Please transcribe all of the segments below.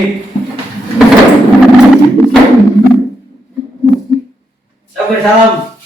teknik. Sampai salam.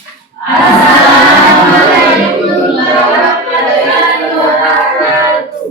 Assalamualaikum warahmatullahi wabarakatuh.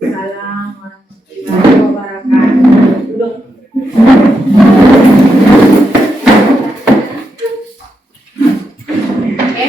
Assalamualaikum warahmatullahi wabarakatuh. Duduk. Oke.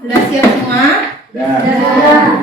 Sudah siap semua? Dah.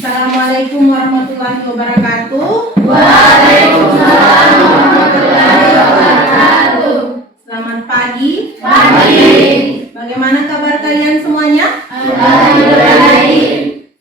Assalamualaikum warahmatullahi wabarakatuh. Waalaikumsalam warahmatullahi wabarakatuh. Selamat pagi. Pagi. Bagaimana kabar kalian semuanya? Alhamdulillah.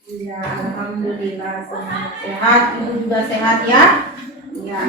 Ya, alhamdulillah semuanya sehat. Ibu juga sehat ya? Ya.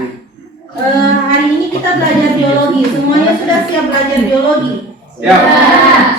Hari ini kita belajar biologi. Semuanya sudah siap belajar biologi? Siap.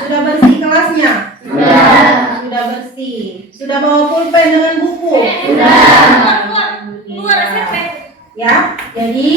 Sudah bersih kelasnya? Sudah bersih. Sudah bawa pulpen dengan buku? Ya, jadi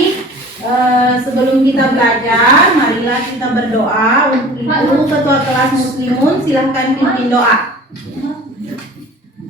sebelum kita belajar, marilah kita berdoa. Untuk itu, Ketua Kelas Muslimun silahkan pimpin doa.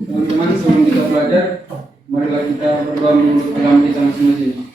Teman-teman, sebelum kita belajar, marilah kita berdoa menurut agama kita masing-masing.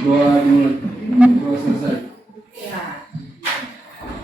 Doa dimulai, doa selesai.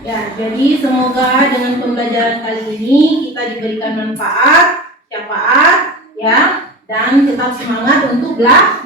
Ya, jadi semoga dengan pembelajaran kali ini kita diberikan manfaat, syafaat, ya, dan tetap semangat untuk belajar.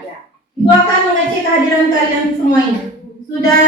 Ya. Ibu akan mengecek kehadiran kalian semua ini. Sudah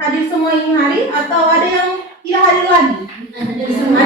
hadir semua ini hari atau ada yang tidak hadir lagi? Hadir semua.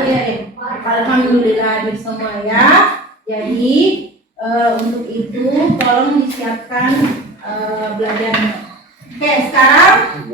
Iya. Alhamdulillah hadir semua ya. Jadi untuk itu tolong disiapkan belajarnya. Oke, sekarang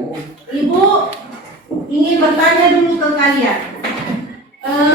Ibu ingin bertanya dulu ke kalian.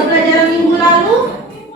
Pelajaran minggu lalu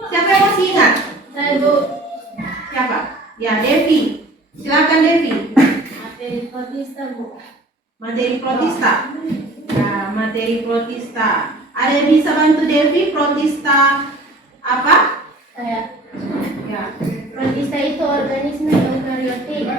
siapa yang masih ingat? Saya Bu. Siapa? Ya, Devi. Silakan Devi. Materi protista Bu. Materi protista. Ya, materi protista. Ada yang bisa bantu Devi protista apa? Saya. Ya, Protista itu organisme eukariotik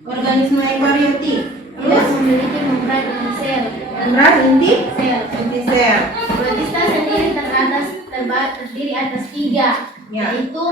organisme eukariotik. tidak Terus memiliki membran inti sel. membran inti Sel. sel. Protista sendiri terdiri atas 3, Ya. yaitu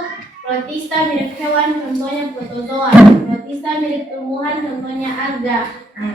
protista milik hewan, contohnya protozoa. Protista milik tumbuhan, contohnya alga.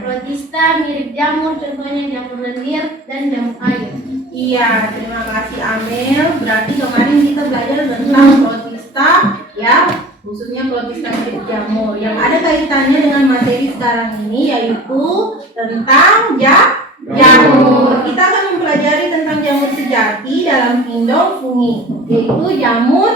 Protista milik jamur, contohnya jamur lendir dan jamur kayu. Iya, terima kasih Amel. Berarti kemarin kita belajar tentang protista, ya, khususnya protista milik jamur. Yang ada kaitannya dengan materi sekarang ini yaitu tentang jamur. Kita akan mempelajari tentang jamur sejati dalam kingdom fungi, yaitu jamur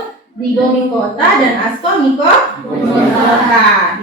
Zygomicota dan Ascomycota.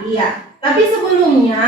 Iya. Tapi sebelumnya,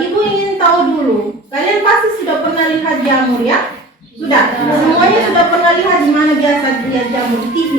Ibu ingin tahu dulu. Kalian pasti sudah pernah lihat jamur ya? Sudah. Semuanya sudah pernah lihat di mana biasa lihat jamur di TV?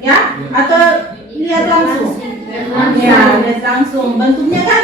Ya? Atau lihat langsung? Ya, lihat langsung. Bentuknya kan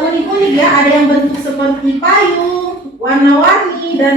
unik-unik ya. Ada yang bentuk seperti payung, warna-warni, dan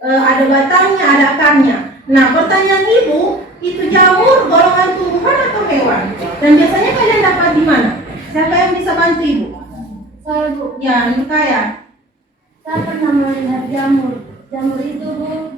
ada batangnya, ada akarnya. Nah, pertanyaan Ibu, itu jamur golongan tumbuhan atau hewan? Dan biasanya kalian dapat di mana? Siapa yang bisa bantu Ibu? Saya Bu. Ya, Nurkaya. Saya pernah melihat jamur. Jamur itu Bu,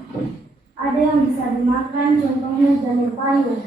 ada yang bisa dimakan, contohnya jamur payung.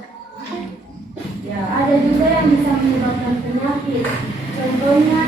Ya. Ada juga yang bisa menyebabkan penyakit, contohnya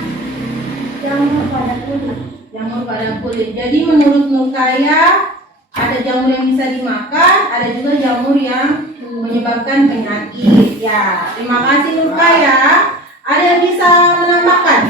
jamur pada kulit. Jamur pada kulit. Jadi menurut Nurkaya ada jamur yang bisa dimakan, ada juga jamur yang menyebabkan penyakit. Ya, terima kasih Nurkaya. Ada yang bisa menambahkan?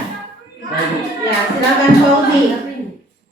Ya, silakan Fauzi.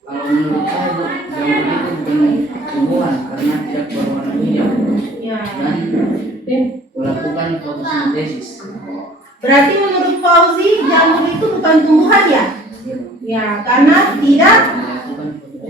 Kalau menurut saya, Bu, jamur itu bukan tumbuhan karena tidak berwarna hijau Ya. dan melakukan fotosintesis. Berarti menurut Fauzi jamur itu bukan tumbuhan ya? Ya, karena tidak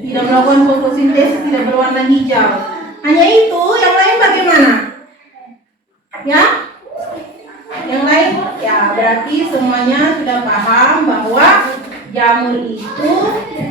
melakukan fotosintesis, tidak berwarna hijau. Hanya itu, yang lain bagaimana? Ya? Yang lain? Ya, berarti semuanya sudah paham bahwa jamur itu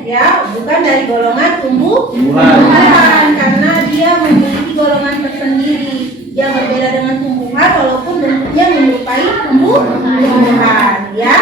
ya bukan dari golongan tumbuhan karena dia memiliki golongan tersendiri. Dia berbeda dengan tumbuhan walaupun bentuknya menyerupai tumbuhan, ya.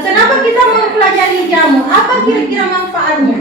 Kenapa kita mempelajari jamur? Apa kira-kira manfaatnya?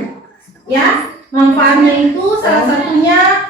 Ya, manfaatnya itu salah satunya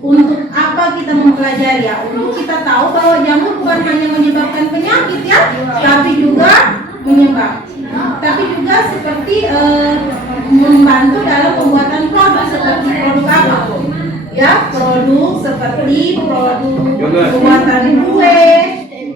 untuk apa kita mempelajari ya, untuk kita tahu bahwa jamur bukan hanya menyebabkan penyakit ya, tapi juga seperti membantu dalam pembuatan produk seperti produk apa? Ya, produk seperti produk pembuatan kue,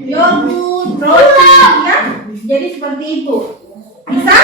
yogurt, roti ya. Jadi seperti itu. Bisa?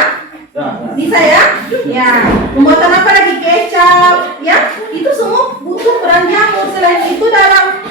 Bisa ya? Ya. Pembuatan apa lagi? Kecap ya. Itu semua butuh peran jamur. Selain itu dalam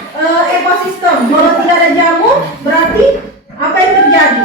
ekosistem, kalau tidak ada jamur berarti apa yang terjadi?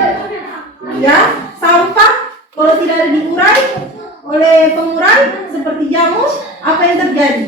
Ya, sampah kalau tidak diurai oleh pengurai seperti jamur, apa yang terjadi?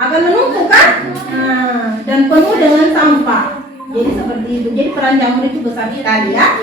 Akan menumpuk kan? Nah, dan penuh dengan sampah. Jadi seperti itu. Jadi peran jamur itu besar sekali ya.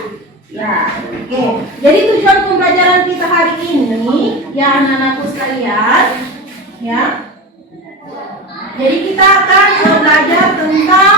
Ya, oke. Jadi tujuan pembelajaran kita hari ini, ya anak-anakku sekalian, ya. Jadi kita akan belajar tentang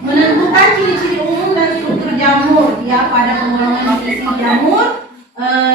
menentukan ciri-ciri umum dan struktur jamur, ya pada pengembangan spesies jamur,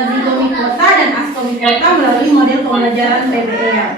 Zygomicota dan Ascomycota melalui model pembelajaran PBL.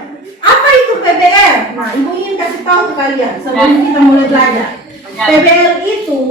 Apa itu PBL? Nah, ibu ingin kasih tahu ke kalian sebelum kita mulai belajar. PBL itu,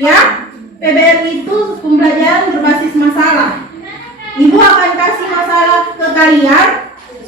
ya, PBL itu pembelajaran berbasis masalah. Ibu akan kasih masalah ke kalian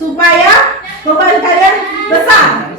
supaya beban kalian besar,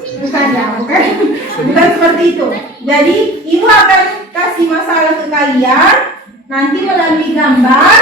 bukan seperti itu. Jadi ibu akan kasih masalah ke kalian nanti melalui gambar,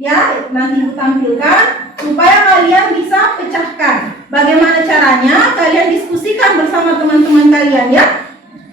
ya, nanti ibu tampilkan supaya kalian bisa pecahkan. Bagaimana caranya? Kalian diskusikan bersama teman-teman kalian ya.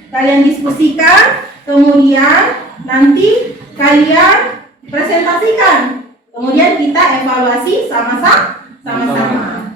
Kalian diskusikan, kemudian nanti kalian presentasikan. Kemudian kita evaluasi sama-sama.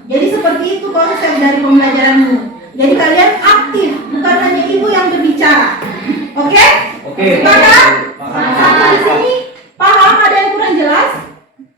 Jadi seperti itu konsep dari pembelajaran ini. Jadi kalian aktif, bukan hanya ibu yang berbicara. Oke? Oke. Sepakat? Sampai di sini paham? Ada yang kurang jelas?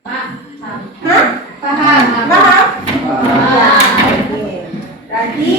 Hah? Paham? Ya, oke. Berarti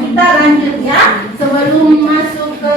kita lanjut ya. Sebelum masuk ke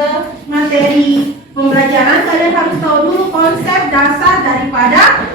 materi pembelajaran, kalian harus tahu dulu konsep dasar daripada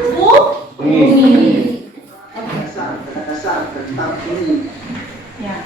fungi. Dasar tentang fungi. Ya.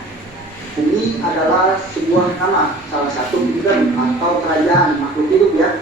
Fungi adalah sebuah nama, salah satu kingdom atau kerajaan makhluk hidup ya,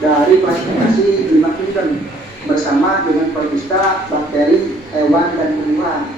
dari klasifikasi 5 kingdom bersama dengan protista, bakteri, hewan, dan tumbuhan.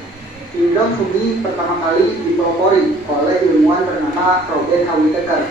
Kingdom fungi pertama kali dipelopori oleh ilmuwan bernama Robert H. Whittaker.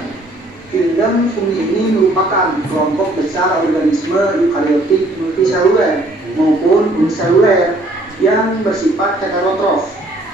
Kingdom fungi ini merupakan kelompok besar organisme eukariotik multiseluler maupun uniseluler yang bersifat heterotrof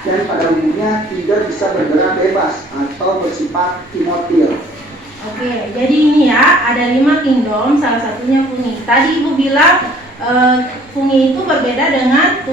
dan pada umumnya tidak bisa bergerak bebas atau bersifat imotil. Oke, jadi ini ya, ada 5 kingdom, salah satunya fungi. Tadi ibu bilang fungi itu berbeda dengan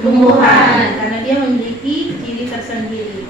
tumbuhan karena dia memiliki ciri tersendiri.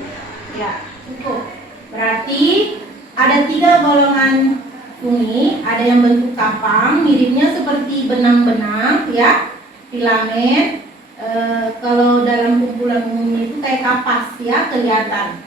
Ya, cukup. Berarti ada 3 golongan fungi, ada yang bentuk kapang, miripnya seperti benang-benang, ya, filamen. Kalau dalam kumpulan umumnya itu kayak kapas, ya, kelihatan.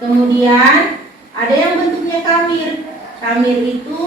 Kemudian ada yang bentuknya kamir. Kamir itu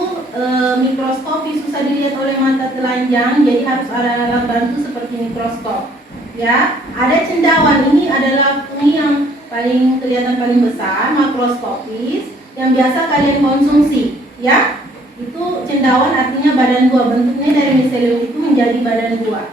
mikroskopi, susah dilihat oleh mata telanjang, jadi harus ada alat bantu seperti mikroskop. Ya, ada cendawan. Ini adalah fungi yang paling kelihatan paling besar, makroskopis, yang biasa kalian konsumsi. Ya, itu cendawan artinya badan buah. Bentuknya dari miselium itu menjadi badan buah.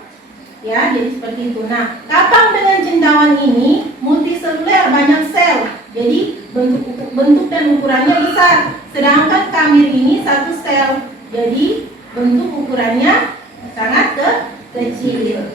Ya, jadi seperti itu. Nah, kapang dengan cendawan ini multiseluler, banyak sel. Jadi bentuk dan ukurannya besar. Sedangkan kamir ini 1 sel. Jadi bentuk ukurannya sangat kecil.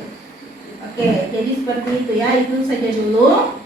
Oke, jadi seperti itu ya. Itu saja dulu.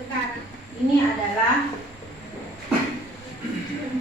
Sekarang ini adalah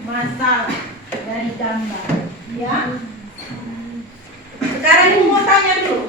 masalah dari gambar. Ya. Sekarang ibu mau tanya dulu.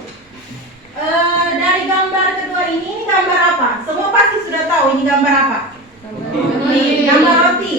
Dari gambar kedua ini gambar apa? Semua pasti sudah tahu ini gambar apa? Roti. Gambar roti.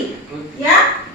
Ya?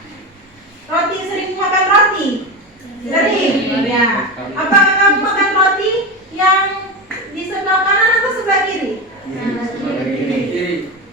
Roti, sering makan roti? Sering. Ya. Apakah kamu makan roti yang di sebelah kanan atau sebelah kiri?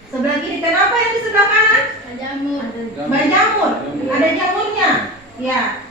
Sebelah kiri. Kenapa yang di sebelah kanan? Jamur. Ada jamurnya. Ya.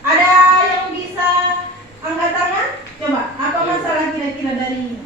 Ada yang bisa angkat tangan? Coba, apa masalah kira-kira dari ini?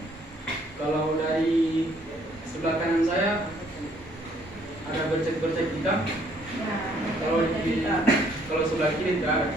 Kalau dari sebelah kanan saya bercek kita. Ya, Kalau sebelah kiri tidak ada.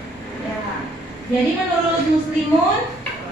ya. Jadi menurut Muslimun,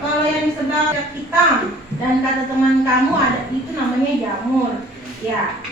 kalau yang sebelah hitam dan kata teman kamu ada itu namanya jamur. Ya.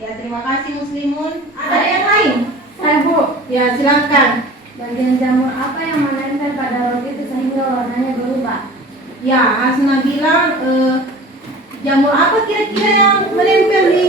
Ya, terima kasih Muslimun. Ada yang lain? Saya Bu, Ya, silakan. bagian jamur apa yang menempel pada roti itu sehingga warnanya berubah? Ya, Asna bilang jamur apa kira-kira yang menempel di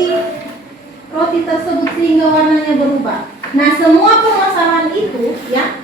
roti tersebut sehingga warnanya berubah. Nah, semua permasalahan itu ya,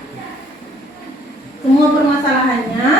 semua permasalahannya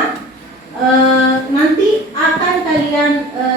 nanti akan kalian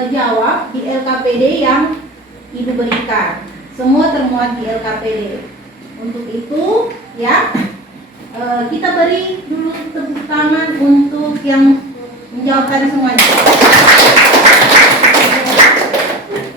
jawab di LKPD yang Ibu berikan. Semua termuat di LKPD. Untuk itu ya, kita beri dulu tepuk tangan untuk yang menjawab tadi semuanya.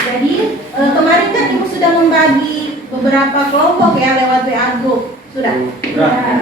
Jadi kemarin kan Ibu sudah membagi beberapa kelompok ya lewat WA group. Sudah?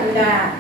Sudah.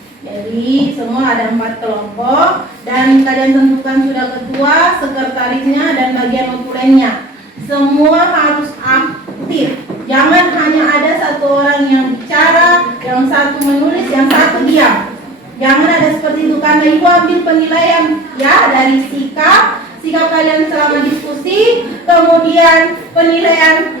Jadi semua ada 4 kelompok dan kalian tentukan sudah ketua, sekretarisnya dan bagian notulennya. Semua harus aktif. Jangan hanya ada satu orang yang bicara, yang satu menulis, yang satu diam. Jangan ada seperti itu karena Ibu ambil penilaian ya dari sikap kalian selama diskusi, kemudian penilaian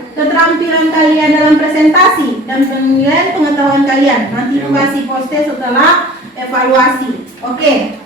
keterampilan kalian dalam presentasi dan penilaian pengetahuan kalian. Nanti Ibu kasih poste setelah evaluasi. Oke.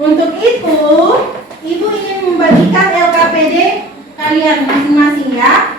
Untuk itu, Ibu ingin membagikan LKPD kalian masing-masing ya.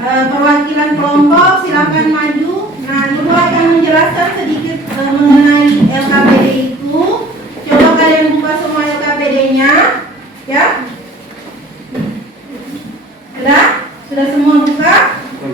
Perwakilan kelompok silakan maju. Nah, Ibu akan menjelaskan sedikit mengenai LKPD itu. Coba kalian buka semua LKPD-nya, ya. Sudah semua buka.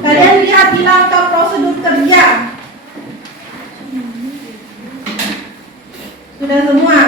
Kalian lihat di langkah prosedur kerja. Sudah semua.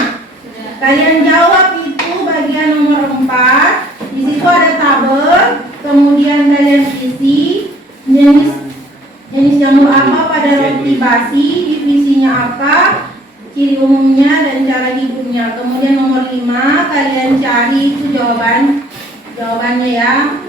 Kalian jawab itu bagian nomor 4. Di situ ada tabel. Kemudian kalian isi jenis jamur apa pada roti basi, divisinya apa, ciri umumnya dan cara hidupnya. Kemudian nomor 5 kalian cari itu jawabannya ya.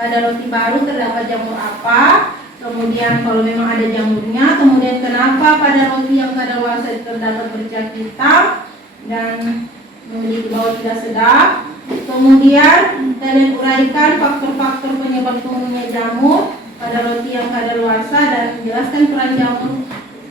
Pada roti baru terdapat jamur apa. Kemudian kalau memang ada jamurnya, kemudian kenapa pada roti yang kadaluarsa terdapat bercak hitam dan memiliki bau tidak sedap. Kemudian kalian uraikan faktor-faktor penyebab tumbuhnya jamur pada roti yang kadaluarsa dan jelaskan peran jamur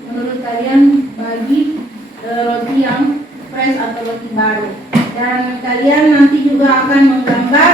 menurut kalian bagi roti yang fresh atau roti baru. Dan kalian nanti juga akan menggambar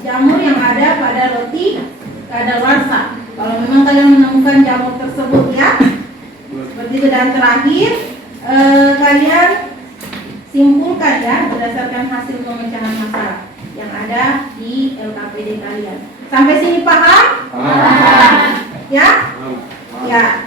jamur yang ada pada roti kadaluarsa. Kalau memang kalian menemukan jamur tersebut ya. Seperti itu. Dan terakhir kalian simpulkan ya berdasarkan hasil pemecahan masalah yang ada di LKPD kalian. Sampai sini paham? Ya? Ya.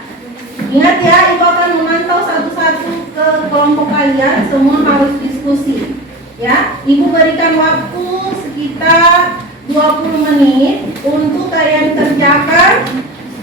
Ingat ya, Ibu akan memantau satu-satu ke kelompok kalian, semua harus diskusi. Ya, Ibu berikan waktu sekitar 20 menit untuk kalian kerjakan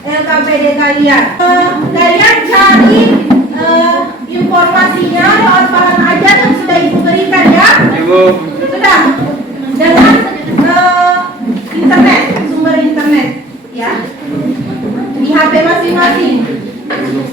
LKPD kalian. Kalian cari informasinya lewat bahan ajar yang sudah Ibu berikan ya. Ibu. Sudah. Dengan internet, sumber internet ya. Di HP masing-masing.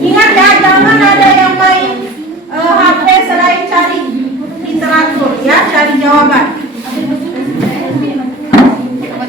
Ingat ya, jangan ada yang main HP selain cari literatur ya, cari jawaban.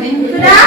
Sudah?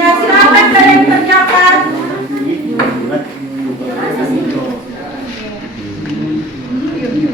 Ya, silakan kalian kerjakan.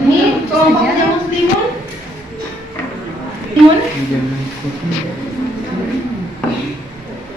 Ini kelompoknya Muslimun.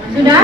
Sudah?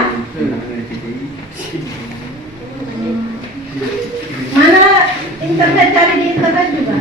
Mana internet, cari di internet juga.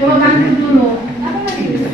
Coba bantu dulu.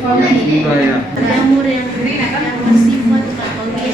Jamur yang bersifat patogen.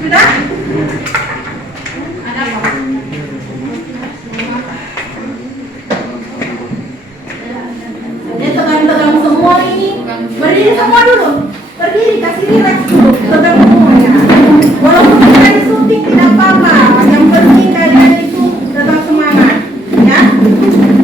Sudah? Ada apa? Jadi tegang-tegang semua ini. Berdiri semua dulu. Berdiri, kasih relax dulu. Tegang semuanya. Walaupun kita di syuting tidak apa-apa. Yang penting kalian itu tetap semangat. Ya.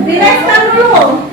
Relaxkan dulu.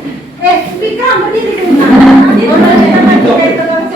Speaker berdiri dulu. Kalau kita tegang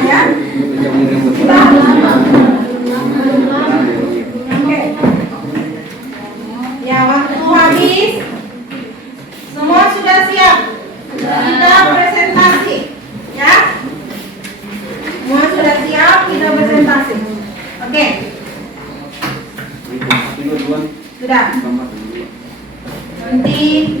Nanti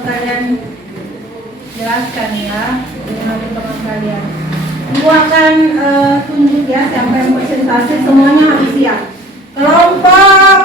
kalian jelaskan ya dengan teman kalian. Ibu akan tunjuk ya siapa yang presentasi, semuanya harus siap. Kelompok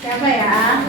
siapa ya?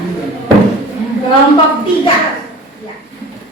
Kelompok 3. Ya.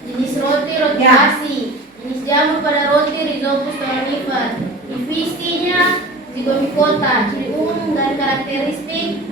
Jenis roti Ya. nasi. Jenis jamur pada roti Rhizopus stolonifer. Divisinya zigomicota. Ciri umum dan karakteristik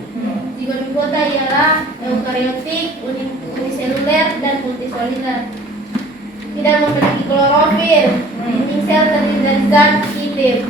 zigomicota ialah eukariotik, uniseluler, dan multiseluler. Tidak memiliki klorofil. Dinding sel terdiri dari zat aktif.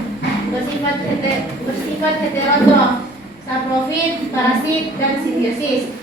Bersifat heterotrof, saprofit, parasit, dan simbiosis.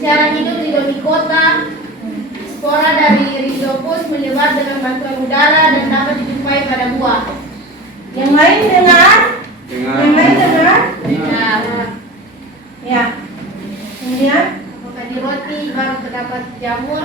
Cara hidup zigomicota, spora dari Rhizopus menyebar dengan bantuan udara dan dapat dijumpai pada buah. Yang lain dengar? Yang lain dengar? Ya. Kemudian Apakah di roti baru terdapat jamur?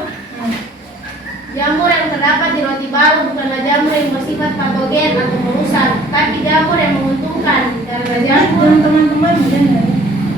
Jamur yang terdapat di roti baru bukanlah jamur yang bersifat patogen atau merusak, tapi jamur yang menguntungkan karena jamur teman-teman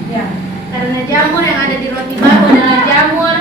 ya. karena jamur yang ada di roti baru adalah jamur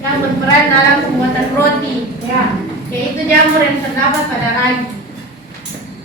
yang berperan dalam pembuatan roti, Ya. yaitu jamur yang terdapat pada ragi.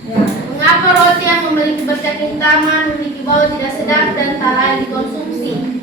Ya. Mengapa roti yang memiliki bercak kehitaman, memiliki bau tidak sedap dan tak layak dikonsumsi?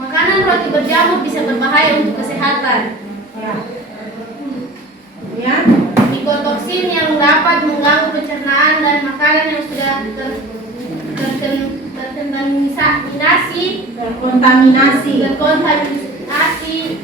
Makanan roti berjamur bisa berbahaya untuk kesehatan. Ya. Ya. Mikotoksin yang dapat mengganggu pencernaan dan makanan yang sudah terkontaminasi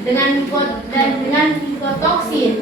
dengan mikotoksin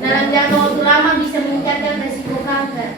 dalam jangka waktu lama bisa meningkatkan risiko kanker.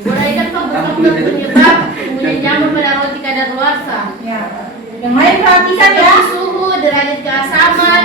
Uraikan faktor-faktor penyebab kemudian jamur pada roti kadaluarsa. Ya. Yang lain perhatikan ya. Seperti suhu, derajat keasaman,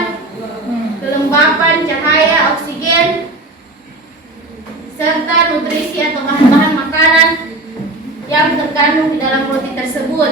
kelembapan, cahaya, oksigen, serta nutrisi atau bahan-bahan makanan yang terkandung di dalam roti tersebut.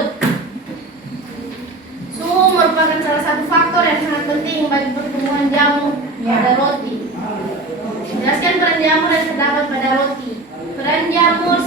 Suhu merupakan salah satu faktor yang sangat penting bagi pertumbuhan jamur pada roti. Jelaskan peran jamur yang terdapat pada roti. Peran jamur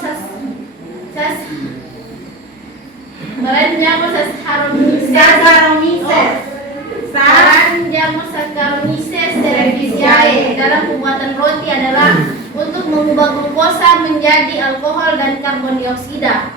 Saccharomyces cerevisiae dalam pembuatan roti adalah untuk mengubah glukosa menjadi alkohol dan karbon dioksida.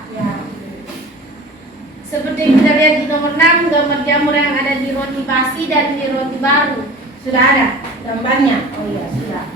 Seperti yang kita lihat di nomor 6, gambar jamur yang ada di roti basi dan di roti baru. Sudah ada gambarnya? Oh iya, sudah.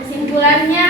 Kesimpulannya,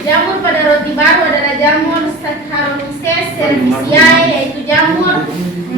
jamur pada roti baru adalah jamur Saccharomyces cerevisiae, yaitu jamur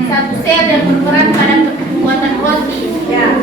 satu sel yang berperan pada pembuatan roti. ya.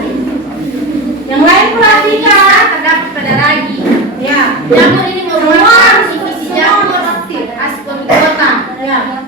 Yang lain perhatikan. Terdapat pada ragi. Ya. Jamur ini merupakan divisi jamur Ascomycota. Ya.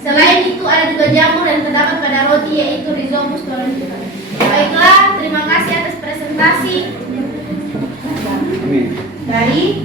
Selain itu ada juga jamur yang terdapat pada roti, yaitu Rhizopus stolonifer. Baiklah, terima kasih atas presentasi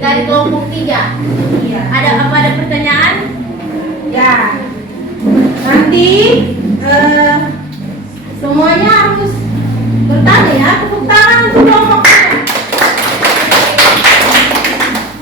dari kelompok 3. Iya. Ada pertanyaan? Ya. Nanti semuanya harus bertanya ya. Tepuk tangan untuk kelompok.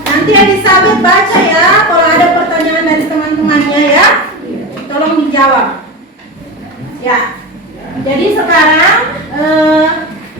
Nanti Elizabeth baca ya. Kalau ada pertanyaan dari teman-temannya ya, tolong dijawab. Ya. Jadi sekarang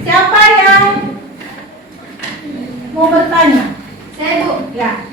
siapa yang mau bertanya? Saya, Bu. Ya.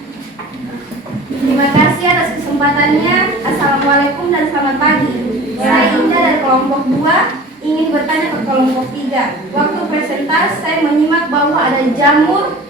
Terima kasih atas kesempatannya. Assalamualaikum dan selamat pagi. Saya Indah dari kelompok 2 ingin bertanya ke kelompok 3. Waktu presentasi saya menyimak bahwa ada jamur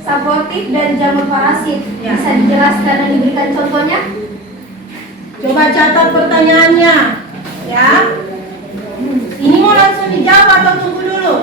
saprotik dan jamur parasit. Ya. Bisa dijelaskan dan diberikan contohnya? Coba catat pertanyaannya. Ya. Ini mau langsung dijawab atau tunggu dulu?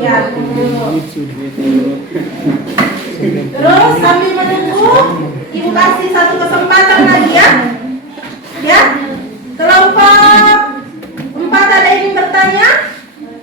Ya, tunggu dulu. Terus sambil menunggu, Ibu kasih satu kesempatan lagi ya. Ya. Kelompok 4 ada yang ingin bertanya?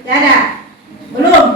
Ya ada. Belum.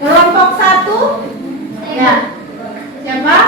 Kelompok 1? Ya. Siapa?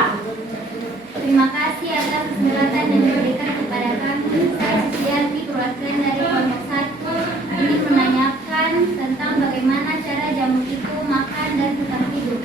Terima kasih atas kesempatan yang diberikan kepada kami. Saya Susianti, perwakilan dari kelompok 1, ingin menanyakan tentang bagaimana cara jamur itu makan dan tetap hidup.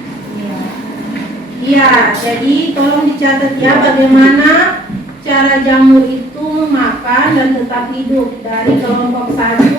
Iya, jadi tolong dicatat ya bagaimana cara jamur itu makan dan tetap hidup. Dari kelompok 1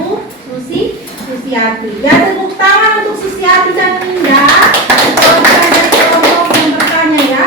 Susiati. Ya, tepuk tangan untuk Susiati dan Linda. Kalau ada kelompok yang bertanya ya.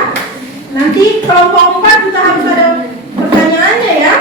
Nanti kelompok 4 juga harus ada pertanyaannya ya.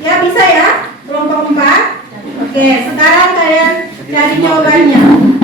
Ya, bisa ya? Kelompok 4. Oke, sekarang kalian cari jawabannya.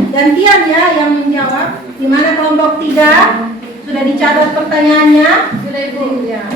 Gantian ya yang menjawab. Di mana kelompok 3? Sudah dicatat pertanyaannya? Sudah Ibu. Ya.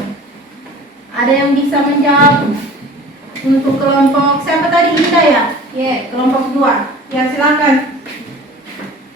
Ada yang bisa menjawab untuk kelompok siapa tadi, Linda ya? Ya. Kelompok 2. Ya, silakan.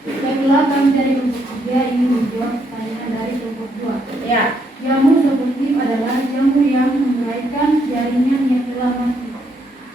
Baiklah, kami dari kelompok 3 ingin menjawab pertanyaan dari kelompok 2. Ya. Jamur produktif adalah jamur yang menguraikan jaringan yang telah mati.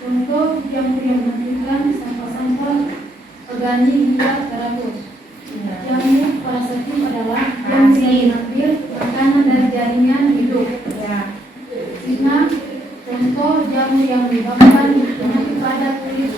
Contoh jamur yang menghasilkan sampah-sampah organik hingga terabur. Jamur parasit adalah jamur yang mengambil makanan dari jaringan hidup. Ya. Sina, contoh jamur yang menyebabkan penyakit pada kulit.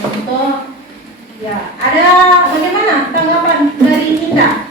Contoh. Ya. Ada bagaimana tanggapan dari Linda?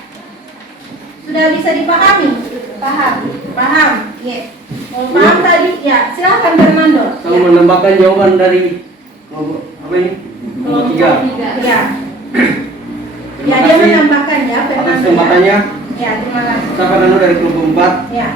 Sudah bisa dipahami? Paham. Ya. Mau paham tadi? Ya, silakan Fernando. Saya menambahkan jawaban dari kelompok apa ini? Kelompok 3. Ya. Terima Ya, dia kasih menambahkan ya atas Fernando. kesempatannya. Ya, terima kasih. Saya Fernando dari kelompok 4. Ya.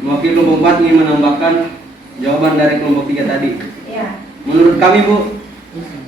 Mewakili kelompok 4 ingin menambahkan jawaban dari kelompok 3 tadi. Ya. Menurut kami Bu,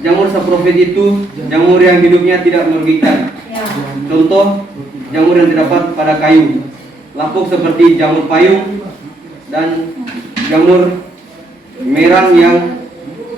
jamur saprofit itu jamur yang hidupnya tidak merugikan. Ya. Contoh, jamur yang terdapat pada kayu, lapuk seperti jamur payung dan jamur merang yang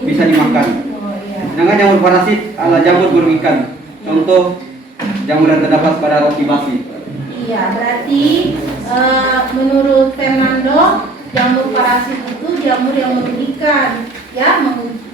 bisa dimakan. Oh, iya. Sedangkan jamur parasit adalah jamur merugikan. Contoh, jamur yang terdapat pada roti basi. Iya, berarti menurut Fernando jamur parasit itu jamur yang merugikan, ya,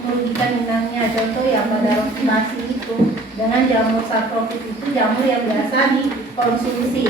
merugikan inangnya. Contoh ya pada roti basi itu. Dengan jamur saprofit itu jamur yang biasa dikonsumsi.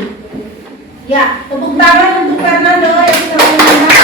Ya, tepuk tangan untuk Fernando yang sudah menambah.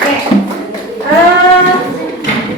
Oke.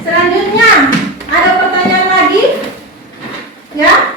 Selanjutnya ada pertanyaan lagi? Ya?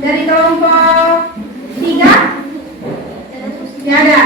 Dari kelompok 3? Ya ada.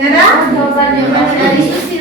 Ya ada? Jawabannya dari Susi.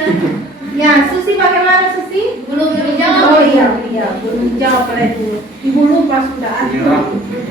Ya, Susi bagaimana Susi? Belum dijawab. Oh iya, belum jawab itu. Ibu lupa sudah. Iya.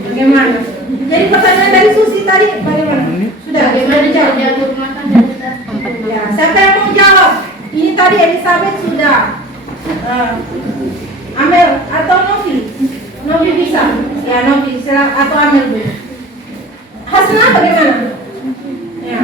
Bagaimana? Jadi pertanyaan dari Susi tadi bagaimana? Sudah, Bagaimana cara jamur makan dan tetap hidup? Ya, siapa yang mau jawab? Ini tadi Elizabeth sudah. Amel atau Novi? Novi bisa? Ya, Novi atau Amel dulu. Hasna bagaimana? Ya.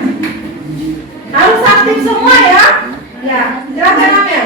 Harus aktif semua ya. Ya, silakan Amel.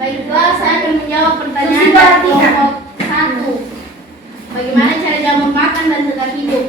Baiklah, saya akan menjawab pertanyaan Susi dari perhatikan. kelompok 1. Bagaimana cara jamur makan dan tetap hidup?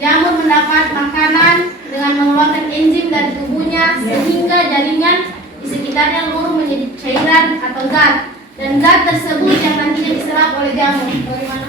Jamur mendapat makanan dengan mengeluarkan enzim dari tubuhnya sehingga jaringan di sekitarnya luruh menjadi cairan atau zat, dan zat tersebut yang nantinya diserap oleh jamur. Bagaimana?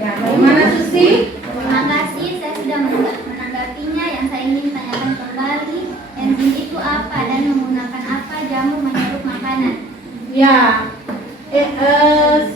Ya, bagaimana Susi? Terima kasih, saya sudah menanggapinya. Yang saya ingin tanyakan kembali, enzim itu apa dan menggunakan apa jamur menyerap makanan? Ya,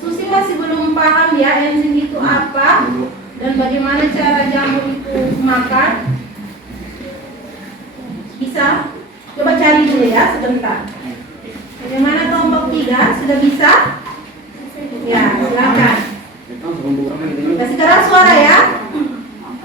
Susi masih belum paham ya enzim itu apa dan bagaimana cara jamur itu makan. Bisa? Coba cari dulu ya sebentar. Bagaimana kelompok 3? Sudah bisa? Ya, silakan. Kasih keras suara ya.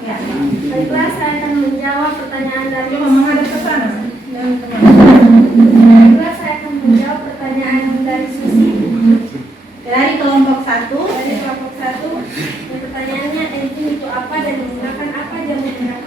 Ya. Baiklah, saya akan menjawab pertanyaan dari Coba menghadap ke sana. Dan teman. Baiklah, saya akan menjawab pertanyaan dari Susi. Dari kelompok 1. Dari kelompok 1, dan pertanyaannya enzim itu apa dan menggunakan apa jamur makanannya?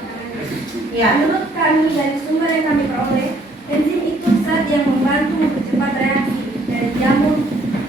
Ya. Menurut kami dari sumber yang kami peroleh, enzim itu zat yang membantu mempercepat reaksi dari jamur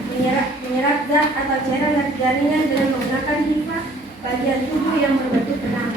menyerap zat atau cairan dari jaringan dengan menggunakan limfa bagian tubuh yang berbentuk benang.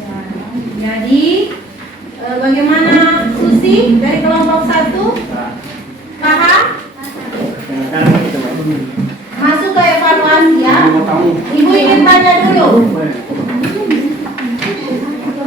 Ya. Jadi bagaimana Susi dari kelompok 1? Paham? Masuk ke evaluasi ya. Ibu ingin tanya dulu.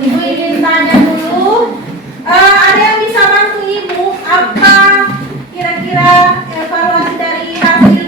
Ibu ingin tanya dulu. Ada yang bisa bantu ibu? Apa kira-kira evaluasi dari hasil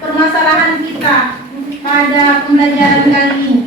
permasalahan kita pada pembelajaran kali ini?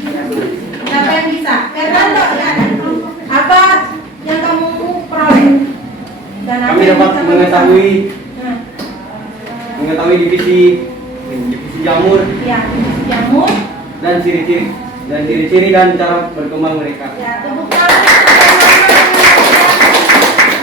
kami dapat mengetahui divisi jamur Ya, divisi jamur. dan ciri-ciri dan cara berkembang mereka. Ya, tepuk tangan.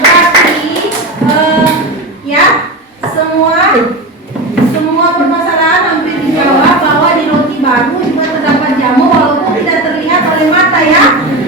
Berarti ya semua permasalahan hampir dijawab bahwa di roti baru juga terdapat jamur walaupun tidak terlihat oleh mata ya.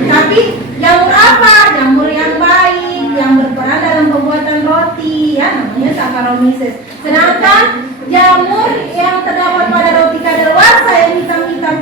Tapi jamur apa? Jamur yang baik, yang berperan dalam pembuatan roti ya, namanya Saccharomyces. Sedangkan jamur yang terdapat pada roti kadaluarsa yang hitam-hitam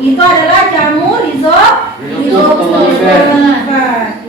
itu adalah jamur Rhizopus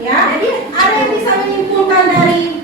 ya. Jadi ada yang bisa menyimpulkan dari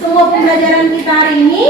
semua pembelajaran kita hari ini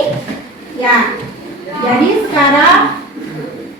ya. Jadi sekarang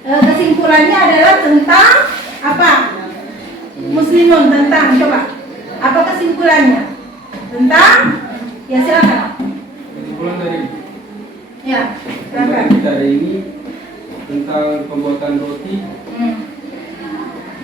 kesimpulannya adalah tentang apa? Muslimun, tentang, coba apa kesimpulannya? Tentang, ya silakan. Kesimpulan dari Ya, silakan. kita hari ini tentang pembuatan roti.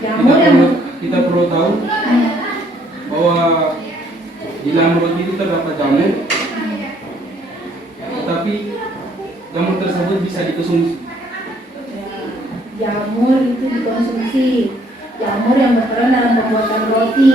Jamur yang Kita perlu tahu bahwa di dalam roti itu terdapat jamur, tetapi jamur tersebut bisa dikonsumsi. jamur itu dikonsumsi. Jamur yang berperan dalam pembuatan roti,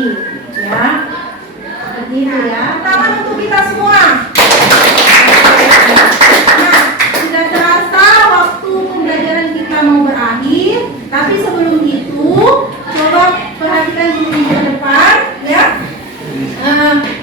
ya. Seperti itu ya. Tangan untuk kita semua. Nah, sudah terasa waktu pembelajaran kita mau berakhir, tapi sebelum itu coba perhatikan dulu di depan, ya.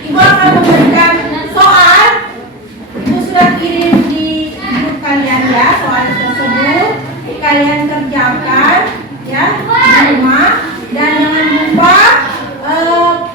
Ibu akan memberikan soal. Ibu sudah kirim di grup kalian ya soal tersebut. Kalian kerjakan ya di rumah dan jangan lupa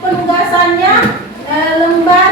penugasannya lembar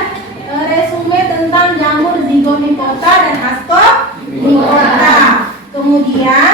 resume tentang jamur Zygomicota dan Ascomycota. Kemudian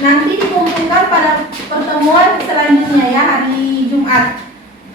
nanti dikumpulkan pada pertemuan selanjutnya ya hari Jumat.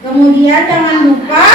Kemudian jangan lupa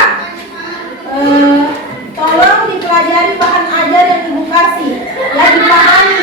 tolong dipelajari bahan ajar yang Ibu kasih ya, dipahami,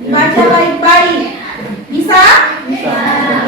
dibaca baik-baik. Bisa? Bisa.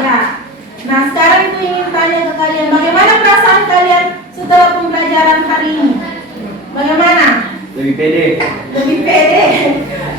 Ya. Nah, sekarang Ibu ingin tanya ke kalian, bagaimana perasaan kalian setelah pembelajaran hari ini? Bagaimana? Lebih pede. Lebih pede.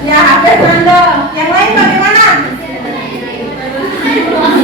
Ya, ada Nando. Yang lain bagaimana?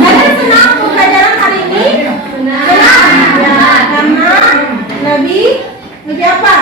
Kalian senang pembelajaran hari ini? Senang. Ya, karena lebih apa?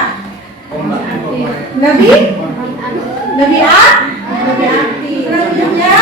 Lebih aktif. Selanjutnya,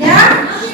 ya,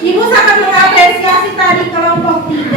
Ibu sangat mengapresiasi tadi kelompok 3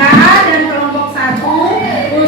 dan kelompok 1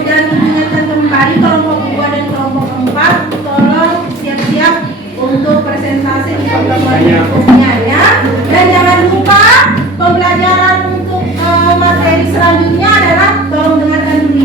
dan mengingatkan kembali kelompok 2 dan kelompok 4 tolong siap-siap untuk presentasi di pertemuan berikutnya ya. Dan jangan lupa pembelajaran untuk materi selanjutnya adalah, tolong dengarkan dulu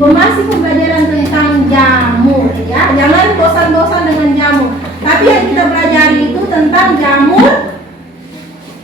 Ibu, masih pembelajaran tentang jamur ya. Jangan bosan-bosan dengan jamur. Tapi yang kita pelajari itu tentang jamur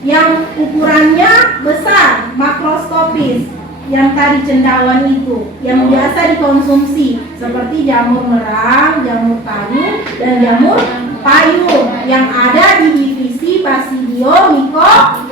yang ukurannya besar, makroskopis, yang tadi cendawan itu, yang biasa dikonsumsi, seperti jamur merang, jamur payung, dan jamur payung yang ada di divisi Basidiomycota.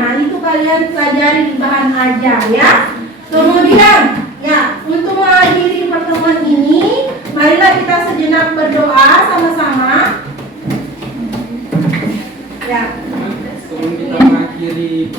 Nah, itu kalian pelajari di bahan ajar ya. Kemudian, ya, untuk mengakhiri pertemuan ini, marilah kita sejenak berdoa sama-sama. Ya. Sebelum kita mengakhiri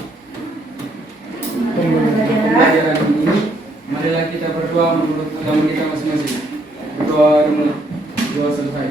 pembelajaran ini, marilah kita berdoa menurut agama kita masing-masing. Berdoa dimulai, doa selesai.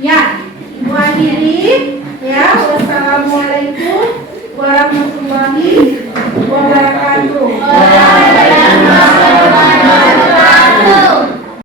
Ya, Ibu akhiri ya. Wassalamualaikum warahmatullahi wabarakatuh.